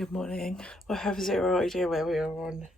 Good morning. I have zero idea where we are on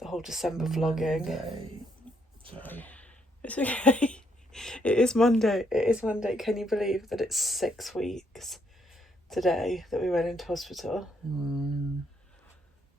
the whole December vlogging. It's okay. It is Monday. Can you believe that it's 6 weeks today that we went into hospital?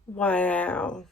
Wow.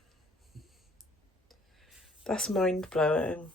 That's mind-blowing.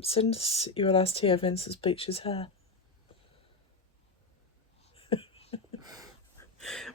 Since you were last here, Vince has bleached his hair.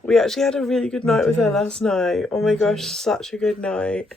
We actually had a really good night with her last night. Oh my gosh, such a good night.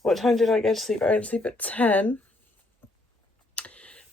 What time did I go to sleep? I went to sleep at 10.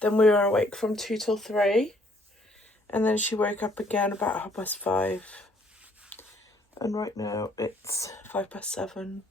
Then we were awake from 2 till 3. And then she woke up again about 5:30. And right now it's 7:05.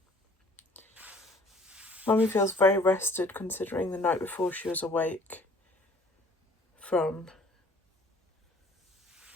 Mummy feels very rested considering the night before she was awake from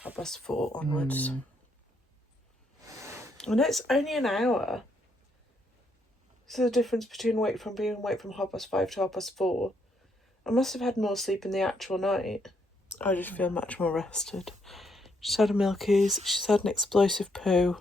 4:30 onwards. And it's only an hour. So the difference between being awake from 5:30 to 4:30. I must have had more sleep in the actual night. I just feel much more rested. She's had a Milky's, she's had an explosive poo,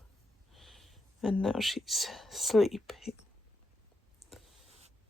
and now she's sleeping.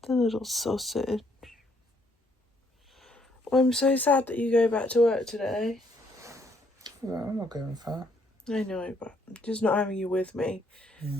The little sausage. I'm so sad that you go back to work today. Well, I'm not going far. I know, but I'm just not having you with me.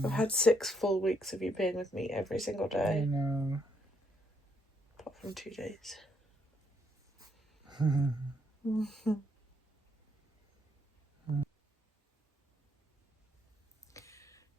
I've had 6 full weeks of you being with me every single day. I know. Apart from 2 days.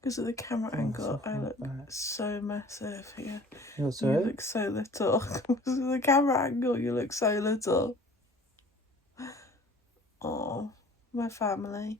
Because of the camera angle, I look so massive here. You look so little. Because of the camera angle, you look so little. Oh, my family.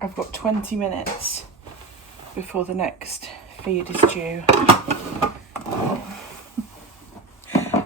I've got 20 minutes before the next feed is due.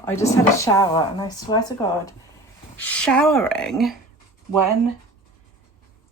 I just had a shower and I swear to God, showering when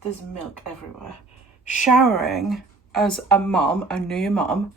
there's milk everywhere. Showering as a mum, a new mum,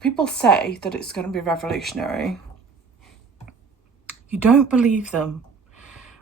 people say that it's going to be revolutionary. You don't believe them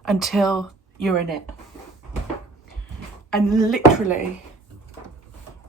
until you're in it. And literally,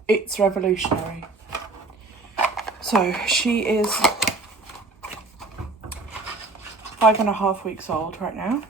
it's revolutionary. So she is 5.5 weeks old right now.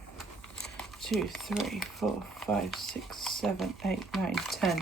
2, 3, 4, 5, 6, 7, 8, 9, 10.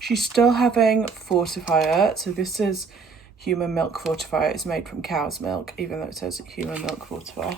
She's still having fortifier. So this is human milk fortifier. It's made from cow's milk, even though it says human milk fortifier.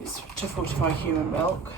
It's to fortify human milk.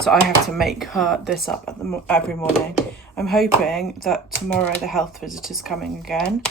So I have to make her this up every morning. I'm hoping that tomorrow the health visitor's coming again,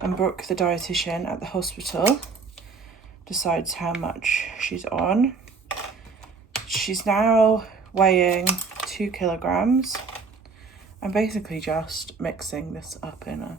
and Brooke, the dietitian at the hospital, decides how much she's on. She's now weighing 2 kilograms. I'm basically just mixing this up in a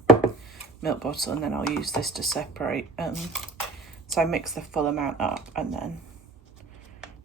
milk bottle, and then I'll use this to separate. So I mix the full amount up and then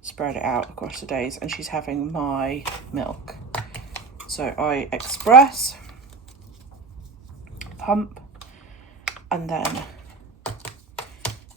spread it out across the days, and she's having my milk. So I express, pump, and then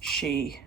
she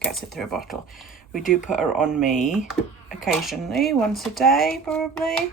gets it through a bottle. We do put her on me occasionally, once a day probably.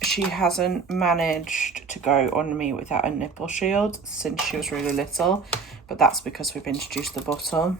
She hasn't managed to go on me without a nipple shield since she was really little, but that's because we've introduced the bottle.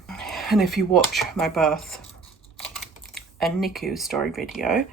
And if you watch my birth and NICU story video,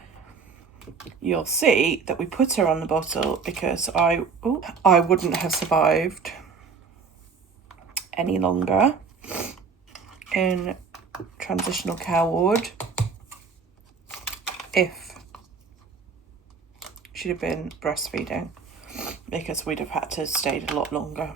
you'll see that we put her on the bottle because I wouldn't have survived any longer in transitional care ward if she'd have been breastfeeding, because we'd have had to stay a lot longer.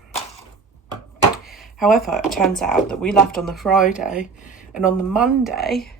However, it turns out that we left on the Friday, and on the Monday,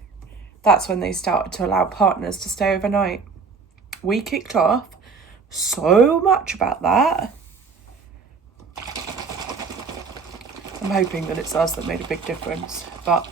that's when they started to allow partners to stay overnight. We kicked off so much about that. I'm hoping that it's us that made a big difference, but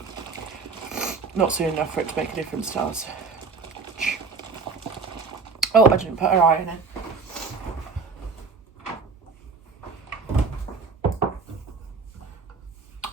not soon enough for it to make a difference to us. Oh, I didn't put her iron in.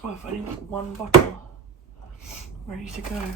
Oh, I've only got 1 bottle ready to go.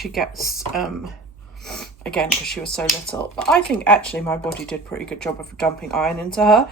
she gets, again, because she was so little. But I think actually my body did a pretty good job of dumping iron into her,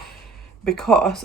because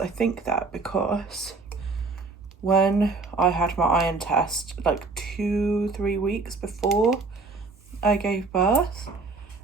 when I had my iron test, like 2-3 weeks before I gave birth,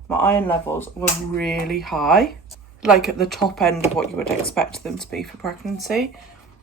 my iron levels were really high, like at the top end of what you would expect them to be for pregnancy.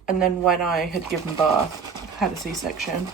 And then when I had given birth, had a C-section,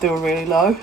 they were really low.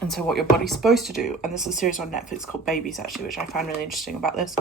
And so what your body's supposed to do, and there's a series on Netflix called Babies actually, which I found really interesting about this,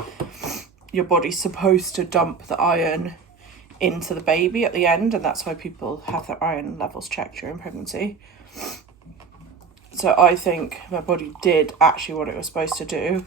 your body's supposed to dump the iron into the baby at the end, and that's why people have their iron levels checked during pregnancy. So I think my body did actually what it was supposed to do,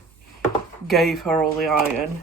gave her all the iron,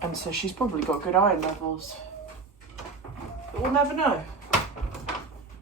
and so she's probably got good iron levels. But we'll never know,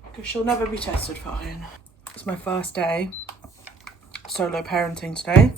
because she'll never be tested for iron. It's my first day solo parenting today.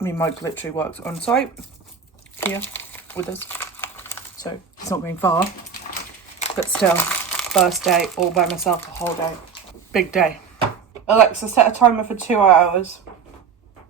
I mean, Mike literally works on site here with us, so he's not going far. But still, first day all by myself the whole day. Big day. Alexa, set a timer for 2 hours.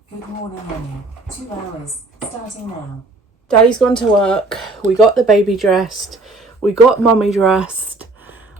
Good morning, Emie. 2 hours, starting now. Daddy's gone to work. We got the baby dressed. We got Mummy dressed.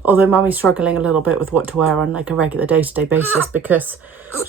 Although Mummy's struggling a little bit with what to wear on like a regular day-to-day basis, because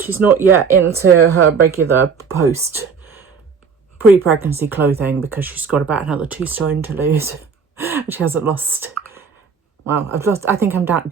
she's not yet into her regular pre-pregnancy clothing, because she's got about another 2 stone to lose. She hasn't lost. Well, I think I'm down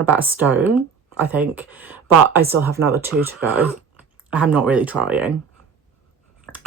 about a stone, I think, but I still have another 2 to go. I'm not really trying.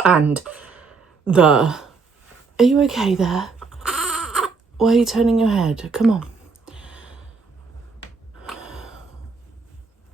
And are you okay there? Why are you turning your head? Come on.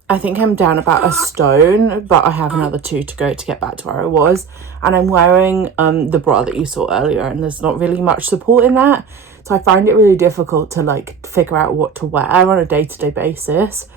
I think I'm down about a stone, but I have another 2 to go to get back to where I was. And I'm wearing the bra that you saw earlier, and there's not really much support in that. So I find it really difficult to like figure out what to wear on a day-to-day basis.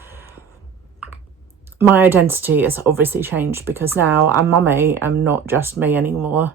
My identity has obviously changed, because now I'm Mummy. I'm not just me anymore,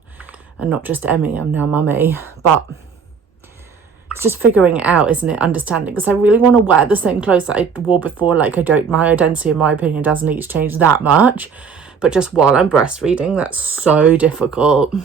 and not just Emie. I'm now Mummy. But it's just figuring it out, isn't it? Understanding, because I really want to wear the same clothes that I wore before. Like, my identity, in my opinion, doesn't need to change that much. But just while I'm breastfeeding, that's so difficult,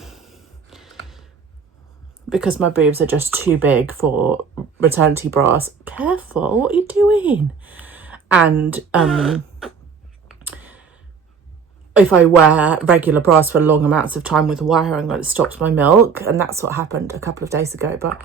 because my boobs are just too big for maternity bras. Careful, what are you doing? And if I wear regular bras for long amounts of time with wiring, it stops my milk, and that's what happened a couple of days ago. But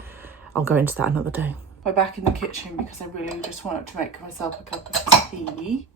I'll go into that another day. We're back in the kitchen because I really just wanted to make myself a cup of tea.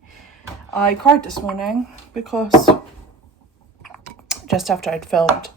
I cried this morning because just after I'd filmed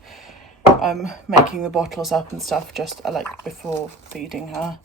making the bottles up and stuff, just like before feeding her.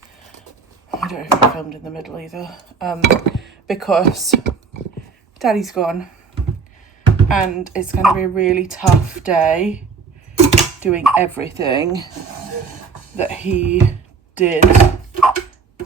I don't know if I filmed in the middle either. Because Daddy's gone, and it's going to be a really tough day doing everything that he did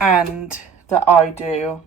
and that I do,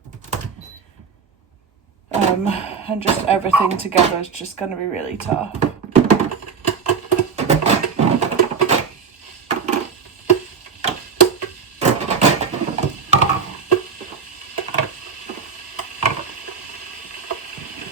and just everything together is just going to be really tough.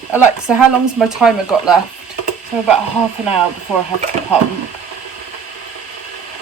Alexa, how long's my timer got left? So about half an hour before I have to pump.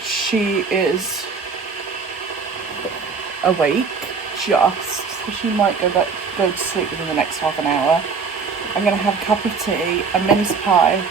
She is awake just, so she might go to sleep within the next half an hour. I'm going to have a cup of tea, a mince pie,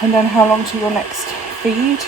and then how long till your next feed?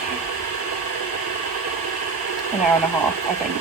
An hour and a half, I think.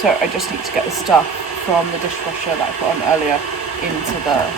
So I just need to get the stuff from the dishwasher that I put on earlier into the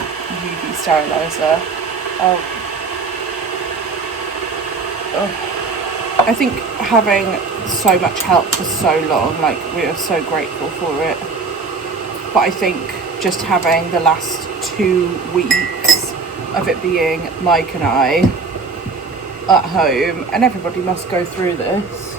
UV sterilizer. I think having so much help for so long, like, we are so grateful for it, but I think just having the last 2 weeks of it being Mike and I at home, and everybody must go through this,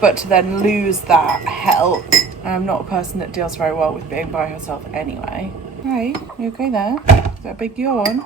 but to then lose that help. I'm not a person that deals very well with being by herself anyway. Hey, you okay there? Is that a big yawn?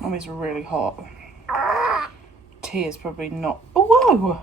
Mummy's really hot. Tea is probably not... Oh, whoa!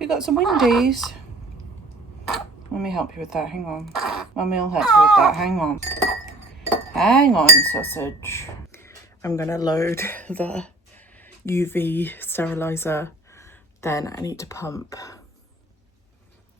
You got some windies. Let me help you with that. Hang on. Mummy will help you with that. Hang on. Hang on, sausage. I'm going to load the UV steriliser. Then I need to pump.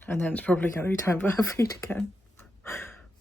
And then it's probably going to be time for her feed again.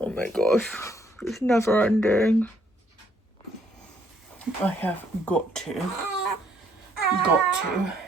Oh my gosh. It's never ending. I have got to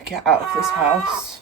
get out of this house.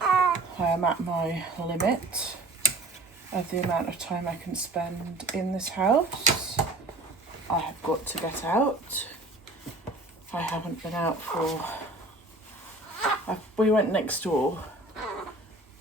I am at my limit of the amount of time I can spend in this house. I have got to get out. I haven't been out for... we went next door,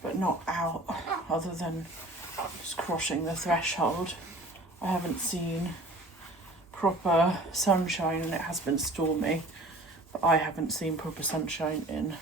but not out, other than just crossing the threshold. I haven't seen proper sunshine, and it has been stormy, but I haven't seen proper sunshine in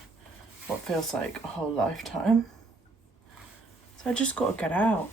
what feels like a whole lifetime. So I just got to get out.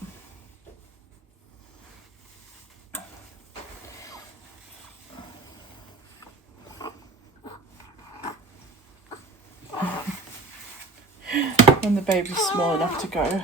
When the baby's small enough to go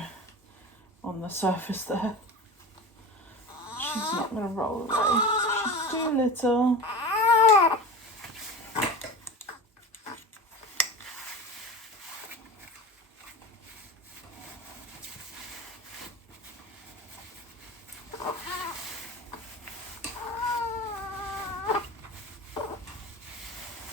on the surface there, she's not going to roll away. She's too little.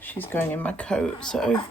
She's going in my coat, so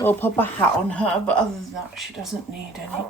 we'll pop a hat on her, but other than that she doesn't need any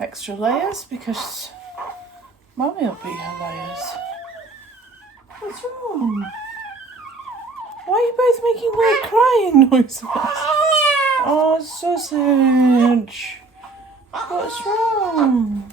extra layers because Mummy will be her layers. What's wrong? Why are you both making weird crying noises? Oh, sausage. What's wrong?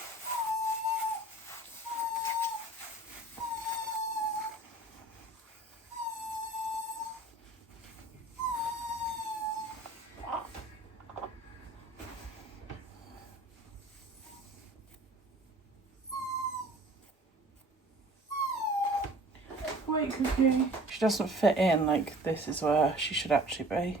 Wait, Cookie. She doesn't fit in, like this is where she should actually be.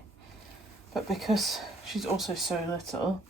But because she's also so little,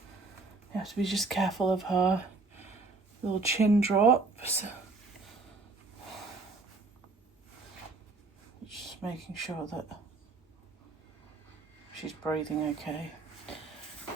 you have to be just careful of her little chin drops. Just making sure that she's breathing okay.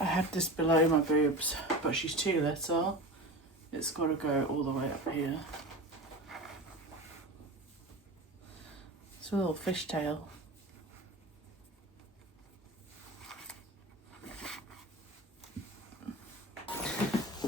I had this below my boobs, but she's too little. It's got to go all the way up here. It's a little fishtail.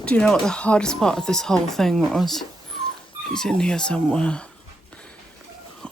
Do you know what the hardest part of this whole thing was? She's in here somewhere.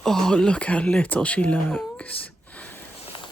Oh, look how little she looks.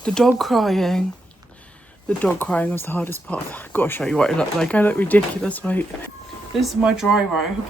The dog crying. The dog crying was the hardest part. I've got to show you what I look like. I look ridiculous, wait. This is my dry robe.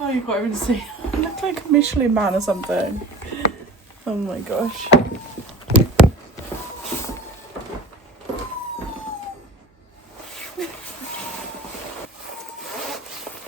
Oh, you can't even see. I look like a Michelin man or something. Oh my gosh.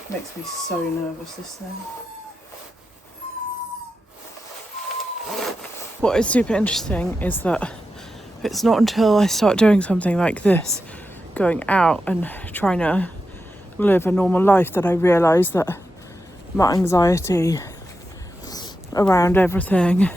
Makes me so nervous, this thing. What is super interesting is that it's not until I start doing something like this, going out and trying to live a normal life, that I realise that my anxiety around everything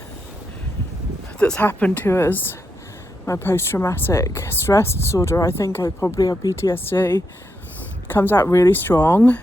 that's happened to us, my post-traumatic stress disorder, I think I probably have PTSD, comes out really strong.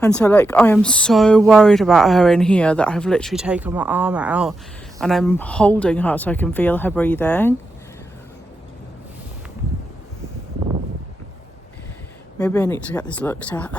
And so like I am so worried about her in here that I've literally taken my arm out and I'm holding her so I can feel her breathing. Maybe I need to get this looked at.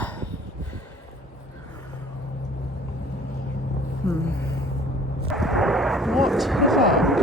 What the fuck?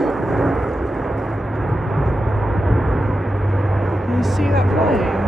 Can you see that flame?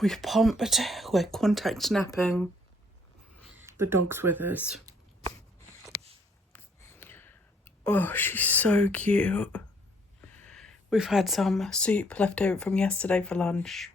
We've pumped, we're contact napping. The dog's with us. Oh, she's so cute. We've had some soup left over from yesterday for lunch.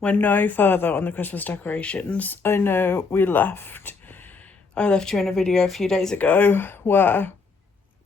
We're no further on the Christmas decorations. I know I left you in a video a few days ago where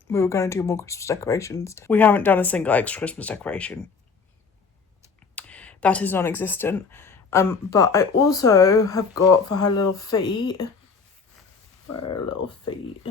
we were going to do more Christmas decorations. We haven't done a single extra Christmas decoration. That is non-existent. But I also have got for her little feet. Where are her little feet?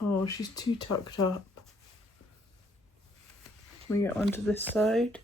Oh, she's too tucked up. Can we get onto this side?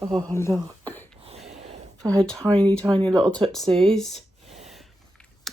Oh, look. For her tiny, tiny little tootsies.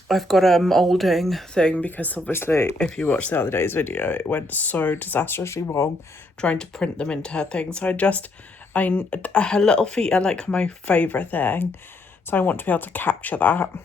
I've got a moulding thing because obviously if you watched the other day's video, it went so disastrously wrong trying to print them into her thing. So her little feet are like my favourite thing. So I want to be able to capture that.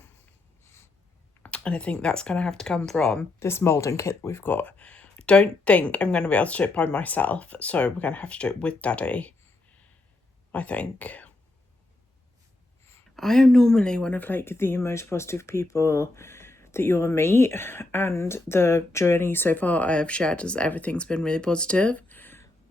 And I think that's going to have to come from this moulding kit that we've got. Don't think I'm going to be able to do it by myself. So we're going to have to do it with Daddy, I think. I am normally one of like the most positive people that you'll meet, and the journey so far I have shared is everything's been really positive.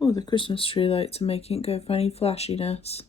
Oh, the Christmas tree lights are making it go for any flashiness.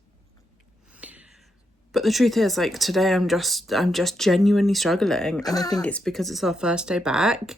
But the truth is, like, today I'm just genuinely struggling, and I think it's because it's our first day back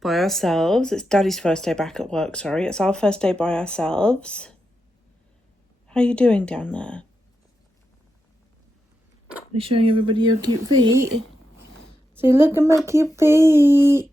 by ourselves. It's Daddy's first day back at work, sorry. It's our first day by ourselves. How are you doing down there? Are you showing everybody your cute feet? Say, look at my cute feet.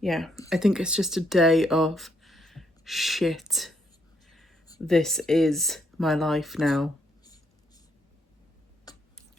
Yeah, I think it's just a day of shit. This is my life now.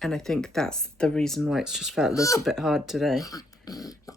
And I think that's the reason why it's just felt a little bit hard today.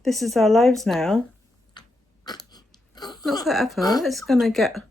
This is our lives now. Not forever. It's gonna get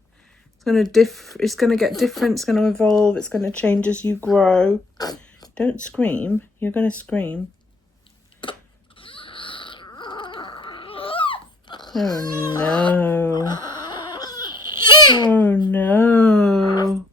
different, it's gonna evolve, it's gonna change as you grow. Don't scream. You're gonna scream. Oh no. Oh no.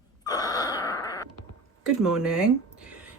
Good morning.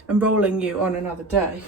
I'm rolling you on another day.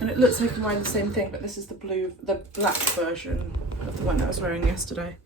And it looks like I'm wearing the same thing, but this is the black version of the one that I was wearing yesterday.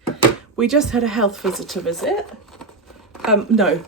We just had a health visitor visit. No.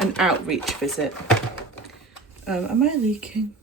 An outreach visit. Am I leaking?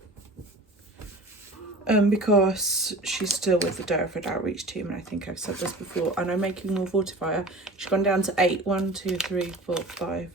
Because she's still with the Derriford outreach team, and I think I've said this before, and I'm making more Fortifier. She's gone down to 8. 1, 2, 3, 4, 5,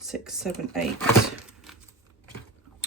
6, 7, 8.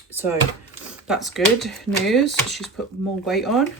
So that's good news. She's put more weight on.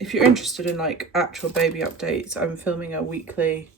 If you're interested in like actual baby updates, I'm filming a weekly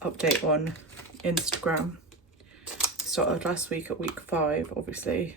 update on Instagram. Started last week at week 5, obviously.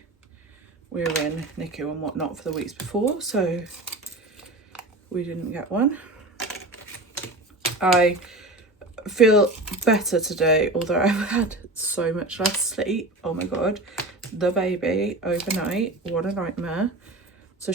We were in NICU and whatnot for the weeks before, so we didn't get one. I feel better today, although I've had so much less sleep. Oh my god. The baby overnight, what a nightmare. So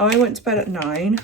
I went to bed at 9.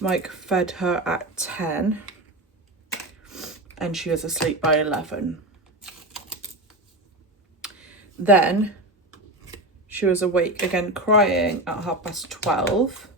Mike fed her at 10. And she was asleep by 11. Then she was awake again crying at 12:30.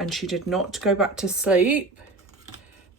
And she did not go back to sleep.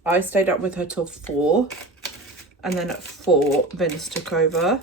I stayed up with her till 4. And then at 4, Vince took over.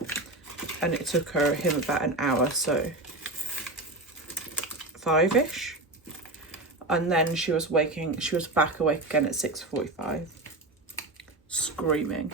And it took him about an hour, so 5-ish. And then she was back awake again at 6:45. Screaming.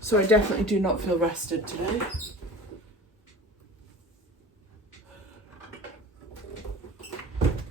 So I definitely do not feel rested today.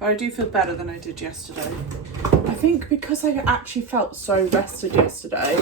But I do feel better than I did yesterday. I think because I actually felt so rested yesterday,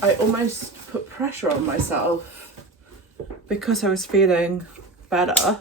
I almost put pressure on myself because I was feeling better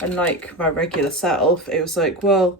and like my regular self. It was like, well,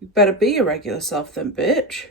you better be your regular self then, bitch.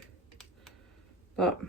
But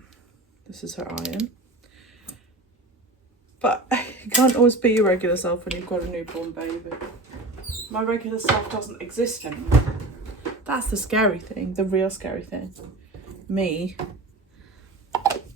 this is her iron. But you can't always be your regular self when you've got a newborn baby. My regular self doesn't exist anymore. That's the scary thing, the real scary thing. Me,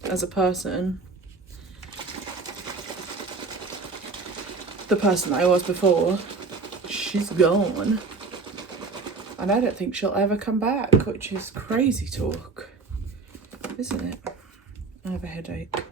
as a person, the person I was before, she's gone. And I don't think she'll ever come back, which is crazy talk, isn't it? I have a headache.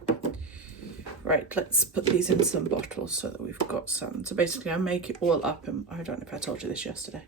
Right, let's put these in some bottles so that we've got some. So basically I make it all up, and I don't know if I told you this yesterday,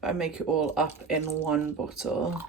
but I make it all up in one bottle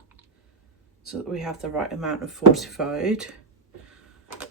so that we have the right amount of fortified,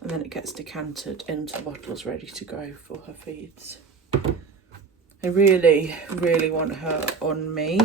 and then it gets decanted into bottles ready to go for her feeds. I really, really want her on me,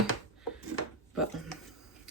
but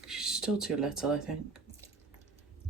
she's still too little, I think.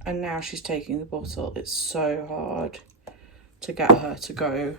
And now she's taking the bottle. It's so hard to get her to go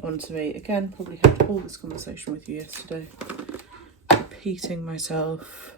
onto me. Again, probably had all this conversation with you yesterday. Repeating myself.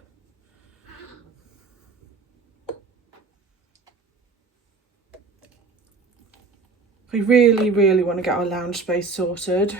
We really, really want to get our lounge space sorted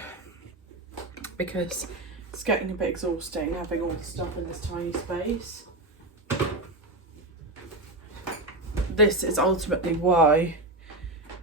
because it's getting a bit exhausting having all the stuff in this tiny space. This is ultimately why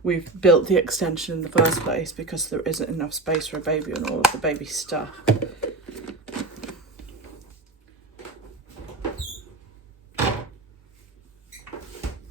we've built the extension in the first place, because there isn't enough space for a baby and all of the baby stuff.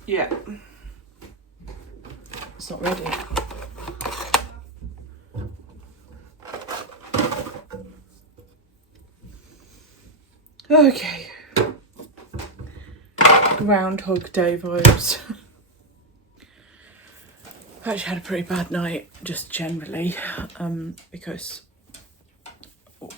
Yeah. It's not ready. Okay. Groundhog Day vibes. I actually had a pretty bad night, just generally, because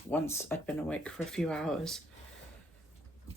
once I'd been awake for a few hours,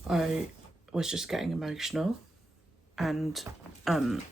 I was just getting emotional, and at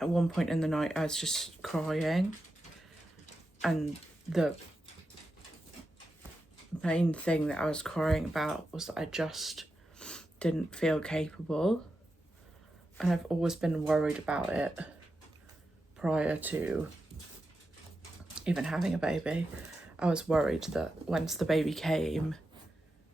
one point in the night I was just crying, and the main thing that I was crying about was that I just didn't feel capable. And I've always been worried about it prior to even having a baby. I was worried that once the baby came,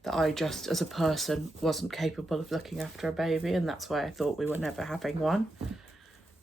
that I just, as a person, wasn't capable of looking after a baby, and that's why I thought we were never having one,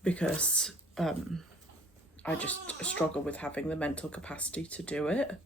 because I just struggle with having the mental capacity to do it.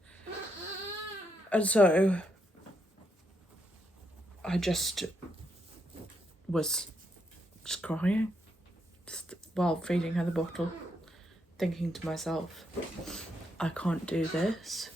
And so I just was just crying, just while feeding her the bottle, thinking to myself, I can't do this.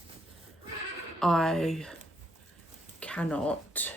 I cannot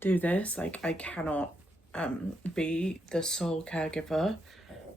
do this. Like, I cannot be the sole caregiver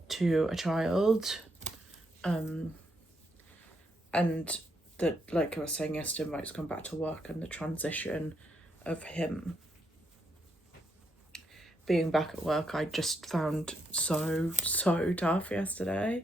to a child. And that, like I was saying yesterday, Mike's gone back to work, and the transition of him being back at work, I just found so tough yesterday.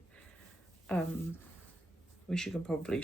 Which you can probably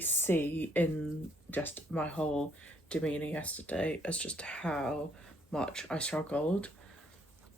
see in just my whole demeanour yesterday as just how much I struggled.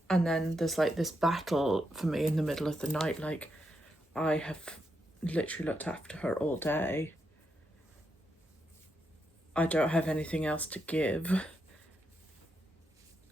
And then there's like this battle for me in the middle of the night. Like, I have literally looked after her all day. I don't have anything else to give.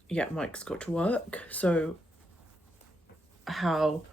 Yet Mike's got to work. So how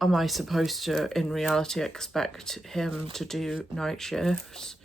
am I supposed to, in reality, expect him to do night shifts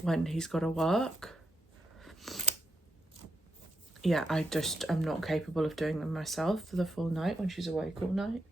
when he's got to work? Yeah, I'm not capable of doing them myself for the full night when she's awake all night.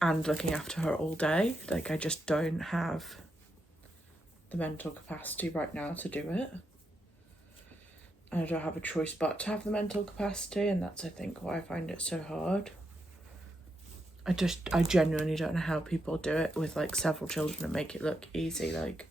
And looking after her all day. Like, I just don't have the mental capacity right now to do it. And I don't have a choice but to have the mental capacity, and that's, I think, why I find it so hard. I genuinely don't know how people do it with like several children and make it look easy. Like,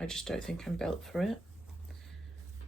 I just don't think I'm built for it,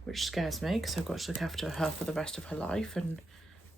which scares me because I've got to look after her for the rest of her life, and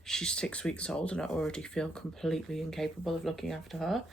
she's 6 weeks old and I already feel completely incapable of looking after her.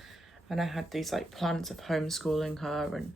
And I had these like plans of homeschooling her and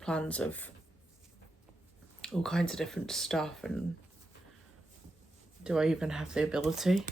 plans of all kinds of different stuff, and do I even have the ability?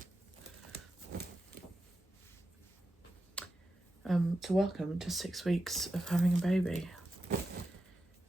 So welcome to 6 weeks of having a baby.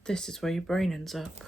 This is where your brain ends up.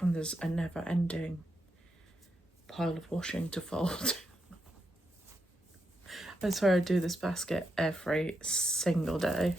And there's a never-ending pile of washing to fold. I swear I do this basket every single day.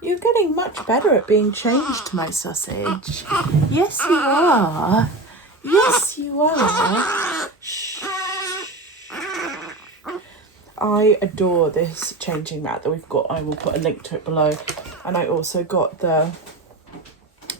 You're getting much better at being changed, my sausage. Yes, you are. Yes, you are. Shh. I adore this changing mat that we've got. I will put a link to it below. And I also got the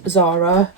Zara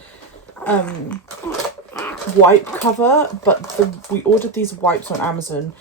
wipe cover, but we ordered these wipes on Amazon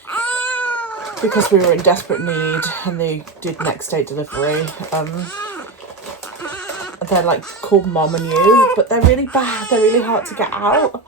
because we were in desperate need and they did next day delivery. They're like called Mom and You, but they're really bad. They're really hard to get out.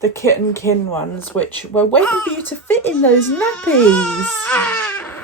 The kitten kin ones, which we're waiting for you to fit in those nappies.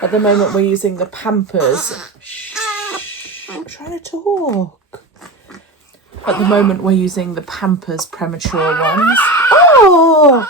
At the moment, we're using the Pampers. Shh, I'm trying to talk. At the moment, we're using the Pampers premature ones. Oh!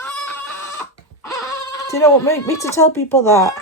Do you know what made me to tell people that?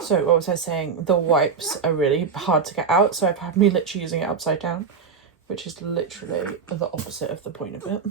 So what was I saying? The wipes are really hard to get out, so I've had me literally using it upside down, which is literally the opposite of the point of it.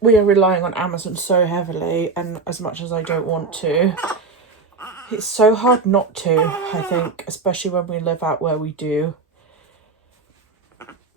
We are relying on Amazon so heavily, and as much as I don't want to, it's so hard not to, I think, especially when we live out where we do.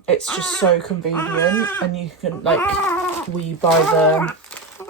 It's just so convenient, and you can, like, we buy the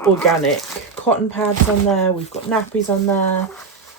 organic cotton pads on there, we've got nappies on there,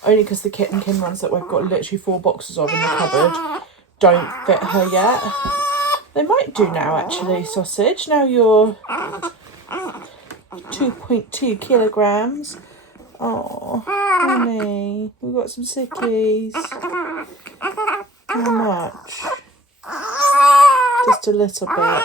only because the kitten kin ones that we've got literally 4 boxes of in the cupboard don't fit her yet. They might do now, actually, sausage. Now you're 2.2 kilograms. Oh, honey, we've got some sickies. How much? Just a little bit.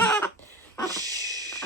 Shh.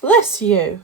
Bless you.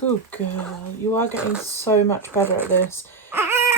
Good girl. You are getting so much better at this.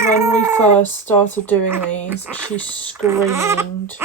When we first started doing these, she screamed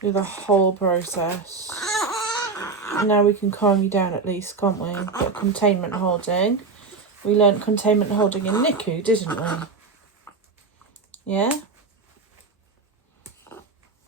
through the whole process. Now we can calm you down at least, can't we? Got containment holding. We learnt containment holding in NICU, didn't we? Yeah?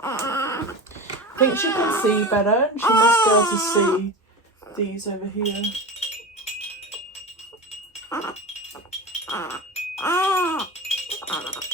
I think she can see better, and she must be able to see these over here.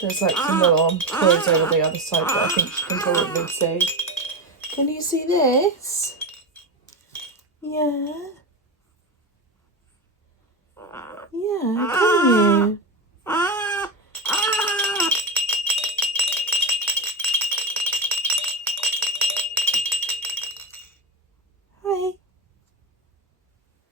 There's like some little toys over the other side that I think she can probably see. Can you see this? Yeah. Yeah, can you? Hi.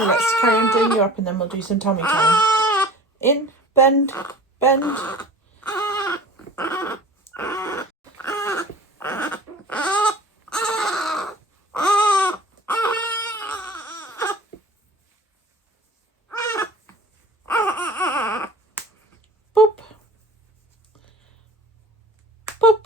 Okay, let's try and bring you up and then we'll do some tummy time. In, bend, bend. Boop. Boop.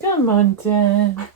Come on, Dan.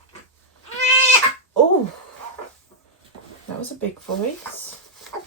voice. Do you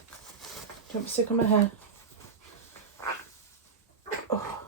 want me to stick on my hair? Oh.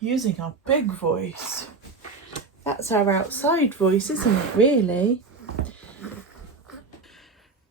Using our big voice. That's our outside voice, isn't it, really?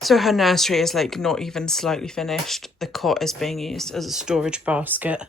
So her nursery is like not even slightly finished. The cot is being used as a storage basket.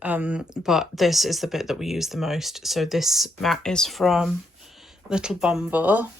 But this is the bit that we use the most. So this mat is from Little Bumble.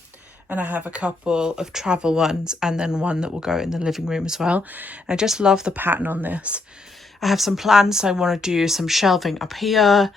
And I have a couple of travel ones and then one that will go in the living room as well. I just love the pattern on this. I have some plans. So I want to do some shelving up here.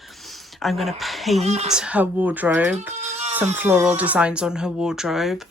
I'm going to paint her wardrobe, some floral designs on her wardrobe.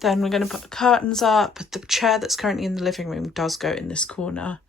Then we're going to put the curtains up. The chair that's currently in the living room does go in this corner.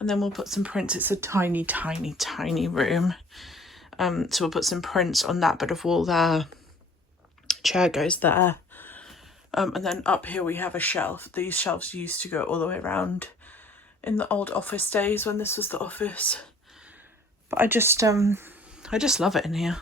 And then we'll put some prints. It's a tiny, tiny, tiny room. So we'll put some prints on that bit of wall there. Chair goes there. And then up here we have a shelf. These shelves used to go all the way around in the old office days when this was the office. But I just love it in here.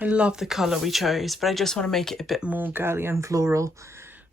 I love the colour we chose, but I just want to make it a bit more girly and floral.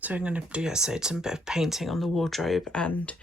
So I'm going to do, I said, some bit of painting on the wardrobe and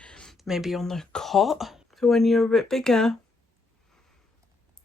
maybe on the cot for when you're a bit bigger.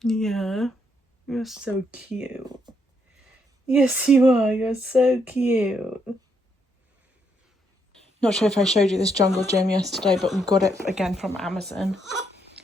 Yeah, you're so cute. Yes, you are. You're so cute. Not sure if I showed you this jungle gym yesterday, but we got it again from Amazon.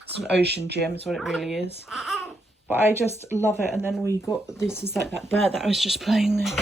It's an ocean gym is what it really is. But I just love it. And then we got, this is like that bird that I was just playing with.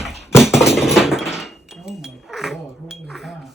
Oh my god, what was that?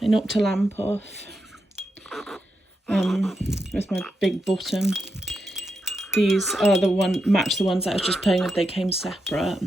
I knocked a lamp off with my big bottom. These are match the ones that I was just playing with. They came separate,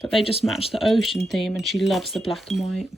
but they just match the ocean theme and she loves the black and white.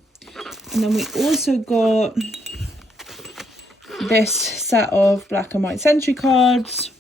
And then we also got this set of black and white century cards.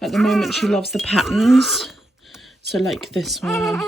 At the moment she loves the patterns. So like this one.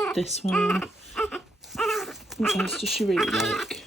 What else does she really like?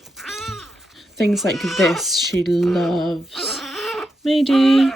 Things like this she loves. Mayday.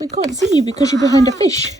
We can't see you because you're behind a fish.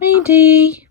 Mayday.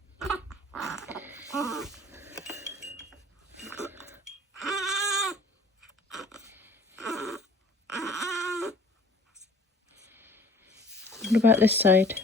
What about this side?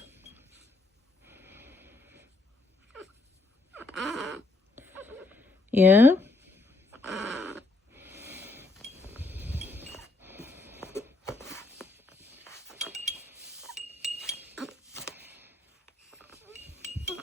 Yeah?